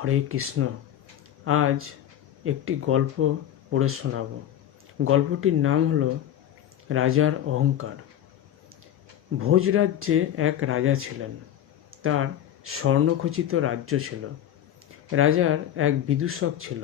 হরে কৃষ্ণ। আজ একটি গল্প পড়ে শোনাব। গল্পটির নাম হলো রাজার অহংকার। ভোজ রাজ্যে এক রাজা ছিলেন। তার স্বর্ণখচিত রাজ্য ছিল। রাজার এক বিদূষক ছিল।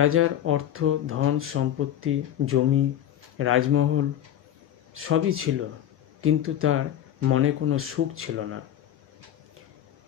রাজার অর্থ, ধন সম্পত্তি, জমি, রাজমহল সবই ছিল, কিন্তু তার মনে কোনো সুখ ছিল না।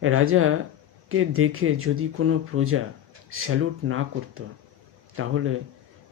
রাজাকে দেখে যদি কোনো প্রজা স্যালুট না করত, তাহলে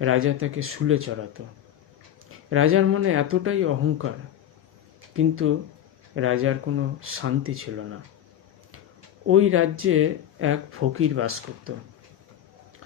রাজা তাকে শুলে চড়াত। রাজার মনে এতটাই অহংকার, কিন্তু রাজার কোনো শান্তি ছিল না। ওই রাজ্যে এক ফকির বাস করত।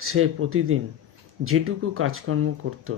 সে প্রতিদিন যেটুকু কাজকর্ম করত,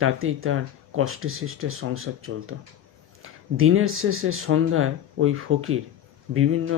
তাতেই তার কষ্টে সৃষ্টে সংসার চলত। দিনের শেষে সন্ধ্যায় ওই ফকির বিভিন্ন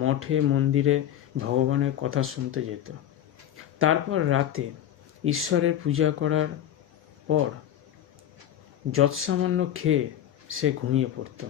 মঠে মন্দিরে ভগবানের কথা শুনতে যেত। তারপর রাতে ঈশ্বরের পূজা করার পর যৎসামান্য খেয়ে সে ঘুমিয়ে পড়ত।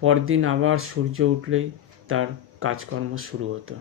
পরদিন আবার সূর্য উঠলেই তার কাজকর্ম শুরু হতো।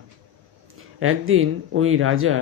একদিন ওই রাজা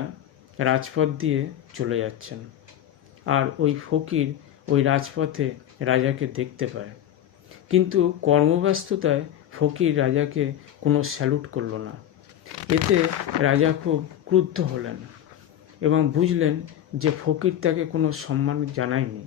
রাজপথ দিয়ে চলে যাচ্ছেন, আর ওই ফকির ওই রাজপথে রাজাকে দেখতে পায়, কিন্তু কর্মব্যস্ততায় ফকির রাজাকে কোনো স্যালুট করল না। এতে রাজা খুব ক্রুদ্ধ হলেন এবং বুঝলেন যে ফকির তাকে কোনো সম্মান জানায়নি।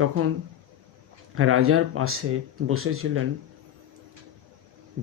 তখন রাজার পাশে বসেছিলেন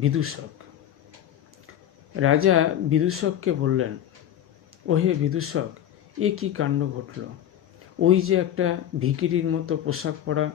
বিদূষক। রাজা বিদূষককে বললেন, ওহে বিদূষক, এ কি কাণ্ড ঘটল? ওই যে একটা ভিখিরির মতো পোশাক পরা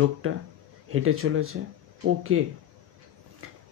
লোকটা হেঁটে চলেছে, ও কে?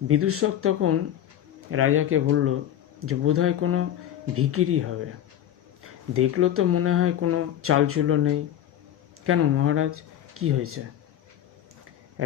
বিদূষক তখন রাজাকে বলল যে বোধহয় কোনো ভিখিরি হবে। দেখলো তো মনে হয় কোনো চালচুলো নেই। কেন মহারাজ, কি হয়েছে?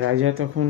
রাজা তখন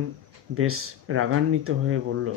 বেশ রাগান্বিত হয়ে বলল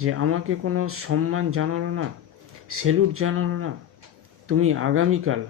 যে আমাকে কোনো সম্মান জানালো না, সেলুট জানালো না। তুমি আগামীকাল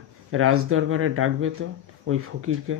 রাজদরবারে ডাকবে তো ওই ফকিরকে।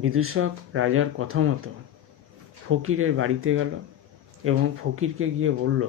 বিদূষক রাজার কথা মতো ফকিরের বাড়িতে গেল এবং ফকিরকে গিয়ে বলল,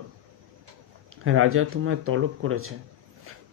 রাজা তোমায় তলব করেছে,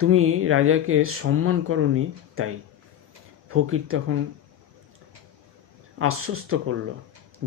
তুমি রাজাকে সম্মান করনি তাই। ফকির তখন আশ্বস্ত করল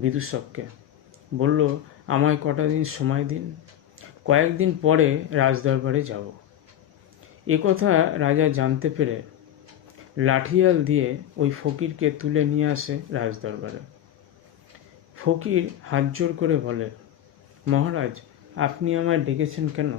বিদূষককে, বলল, আমায় কটা দিন সময় দিন, কয়েকদিন পরে রাজদরবারে যাব। একথা রাজা জানতে পেরে লাঠিয়াল দিয়ে ওই ফকিরকে তুলে নিয়ে আসে রাজদরবারে। ফকির হাত জোর করে বলে, মহারাজ, আপনি আমায় ডেকেছেন কেন?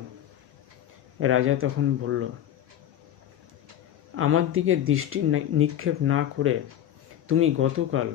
রাজা তখন বলল, আমার দিকে দৃষ্টি নিক্ষেপ না করে তুমি গতকাল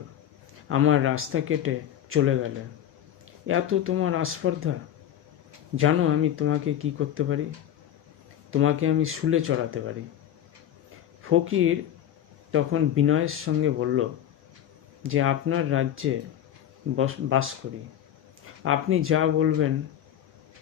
আমার রাস্তা কেটে চলে গেলে। এত তোমার আস্পর্ধা! জানো আমি তোমাকে কি করতে পারি? তোমাকে আমি শুলে চড়াতে পারি। ফকির তখন বিনয়ের সঙ্গে বলল যে আপনার রাজ্যে বাস করি, আপনি যা বলবেন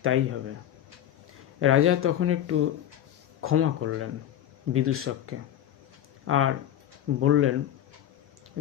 তাই হবে। রাজা তখন একটু ক্ষমা করলেন বিদূষককে আর বললেন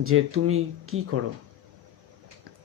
যে তুমি কি করো?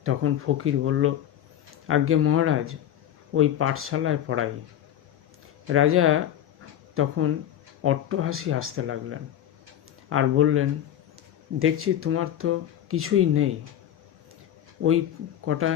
তখন ফকির বলল, আজ্ঞে মহারাজ, ওই পাঠশালায় পড়াই। রাজা তখন অট্টহাসি হাসতে লাগলেন আর বললেন, দেখছি তোমার তো কিছুই নেই। ওই কটা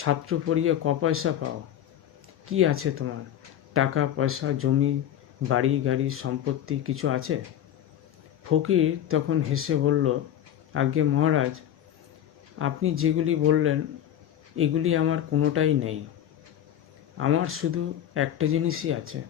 ছাত্র পড়িয়ে ক পয়সা পাও? কি আছে তোমার? টাকা পয়সা, জমি, বাড়ি গাড়ি, সম্পত্তি কিছু আছে? ফকির তখন হেসে বলল, আজ্ঞে মহারাজ, আপনি যেগুলি বললেন এগুলি আমার কোনোটাই নেই। আমার শুধু একটা জিনিসই আছে।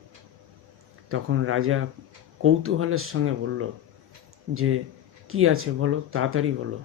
তখন রাজা কৌতূহলের সঙ্গে বলল যে কি আছে বলো, তাড়াতাড়ি বলো।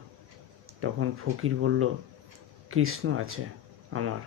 তখন ফকির বলল, কৃষ্ণ আছে আমার।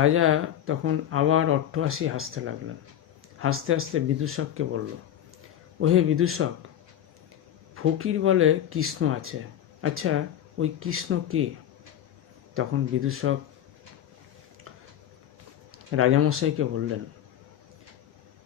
রাজা তখন আবার অট্টহাসি হাসতে লাগলেন। হাসতে হাসতে বিদূষককে বলল, ওহে বিদূষক, ফকির বলে কৃষ্ণ আছে, আচ্ছা ওই কৃষ্ণ কে? তখন বিদূষক রাজামশাইকে বললেন,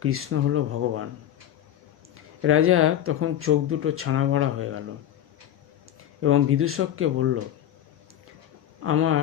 কৃষ্ণ হলো ভগবান। রাজা তখন চোখ দুটো ছানা ভরা হয়ে গেল এবং বিদূষককে বলল, আমার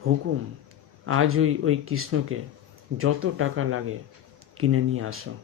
হুকুম, আজ ওই কৃষ্ণকে যত টাকা লাগে কিনে নিয়ে আসো।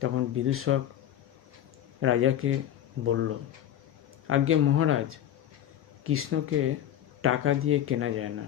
তখন বিদূষক রাজাকে বলল, আজ্ঞে মহারাজ, কৃষ্ণকে টাকা দিয়ে কেনা যায় না।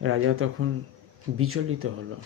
রাজা তখন বিচলিত হলো,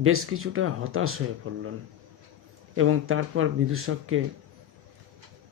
বেশ কিছুটা হতাশ হয়ে পড়লেন এবং তারপর বিদূষককে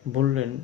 বললেন,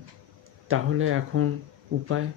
তাহলে এখন উপায়?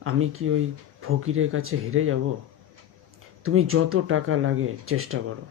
আমি কি ওই ফকিরের কাছে হেরে যাব? তুমি যত টাকা লাগে চেষ্টা করো।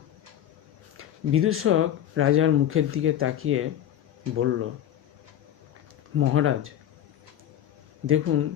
বিদূষক রাজার মুখের দিকে তাকিয়ে বলল, মহারাজ, দেখুন,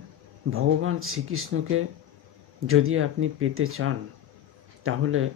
ভগবান শ্রীকৃষ্ণকে যদি আপনি পেতে চান তাহলে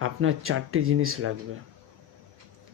আপনার 4টে জিনিস লাগবে।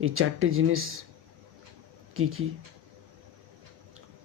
এই 4টে জিনিস কি কি?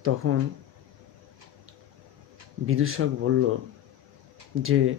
তখন বিদূষক বলল যে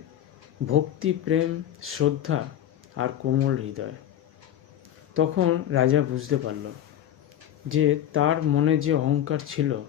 ভক্তি, প্রেম, শ্রদ্ধা আর কোমল হৃদয়। তখন রাজা বুঝতে পারল যে তার মনে যে অহংকার ছিল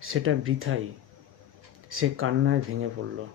সেটা বৃথাই। সে কান্নায় ভেঙে পড়ল।